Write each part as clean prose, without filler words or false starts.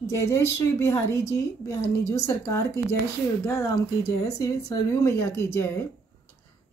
जय जय श्री बिहारी जी, बिहारी जू सरकार की जय, श्री अयोध्या राम की जय, श्री सरयू मैया की जय।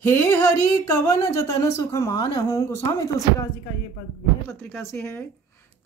हे हरि कवन जतन सुख मान हूँ। गोस्वामी तुलसीदास जी का ये पद विनय पत्रिका से है।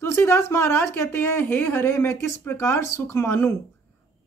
तुलसीदास महाराज कहते हैं, हे हरे मैं किस प्रकार सुख मानूं,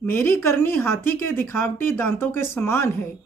मेरी करनी हाथी के दिखावटी दांतों के समान है।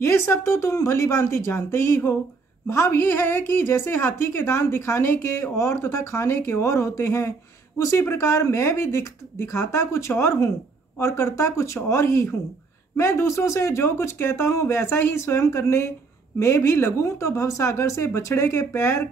ये सब तो तुम भली भांति जानते ही हो। भाव ये है कि जैसे हाथी के दांत दिखाने के और तथा खाने के और होते हैं, उसी प्रकार मैं भी दिखाता कुछ और हूँ और करता कुछ और ही हूँ। मैं दूसरों से जो कुछ कहता हूँ वैसा ही स्वयं करने में भी लगूं तो भवसागर से बछड़े के पैर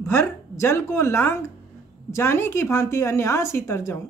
भर जल को लांग जाने की भांति अन्यास ही तर जाऊं।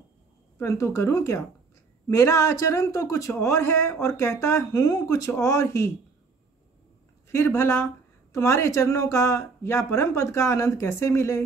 परंतु करूं क्या, मेरा आचरण तो कुछ और है और कहता हूँ कुछ और ही। फिर भला तुम्हारे चरणों का या परम पद का आनंद कैसे मिले।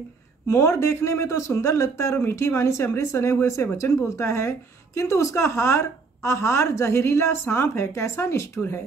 मोर देखने में तो सुंदर लगता है और मीठी वाणी से अमृत सने हुए से वचन बोलता है, किंतु उसका आहार जहरीला सांप है, कैसा निष्ठुर है।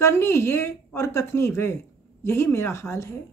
करनी ये और कथनी वे, यही मेरा हाल है।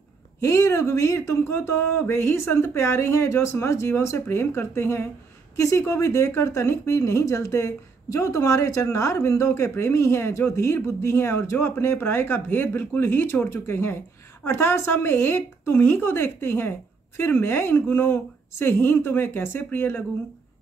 हे रघुवीर, तुमको तो वे ही संत प्यारे हैं जो समस्त जीवों से प्रेम करते हैं, किसी को भी देखकर तनिक भी नहीं जलते, जो तुम्हारे चरणार बिंदों के प्रेमी हैं, जो धीर बुद्धि हैं और जो अपने पराये का भेद बिल्कुल ही छोड़ चुके हैं, अर्थात सब में एक तुम ही को देखते हैं। फिर मैं इन गुणों से हीन तुम्हें कैसे प्रिय लगूं।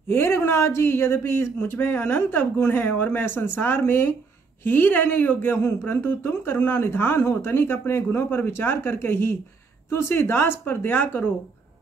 हे रघुनाथ जी, यद्यपि मुझमें अनंत अवगुण है और मैं संसार में ही रहने योग्य हूँ, परंतु तुम करुणा निधान हो, तनिक अपने गुणों पर विचार करके ही तुलसीदास पर दया करो।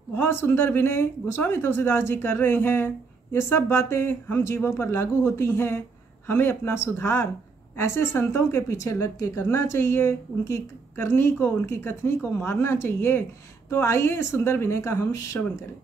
बहुत सुंदर विनय गोस्वामी तुलसीदास जी कर रहे हैं। ये सब बातें हम जीवों पर लागू होती हैं। हमें अपना सुधार ऐसे संतों के पीछे लग के करना चाहिए, उनकी करनी को, उनकी कथनी को मारना चाहिए। तो आइए इस सुंदर विनय का हम श्रवण करें।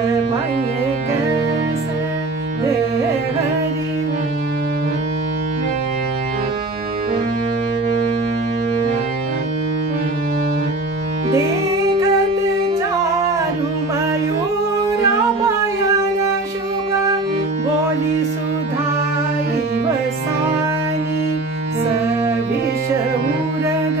विषमुरग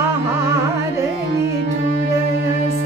आहार निठुर रस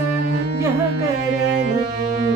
यह करनी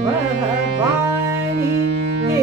वह वाणी हे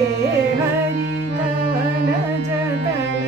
हरि कवन जतन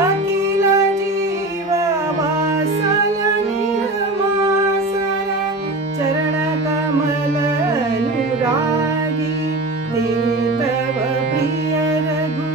अखिल जीव वासल निर्मासल चरण कमल अनुरागी ते तव प्रिय रघु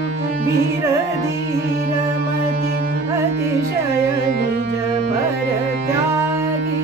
वीर धीर मति अतिशय निज पर त्यागी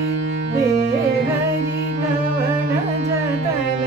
हे हरि कवन जतन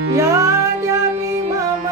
यद्यपि मम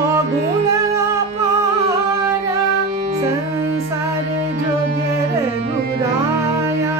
अगुण अपार संसार जोग्य रघुराया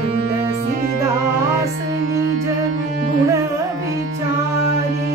तुलसीदास निज गुण विचारी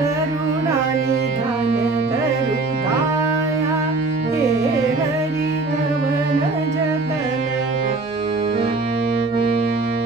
करुणा निधान करुताया हे हरि कवन जतन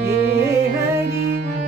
हे हरि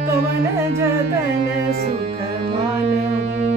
कवन जतन सुख मानहु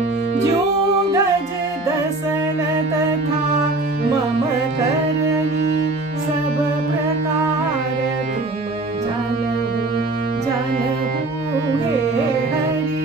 जो गज दसन तथा मम करनी सब प्रकार तुम जानहु हे हरि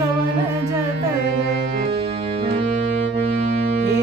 कवन जतन हे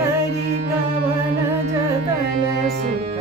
हरि कवन जतन सुख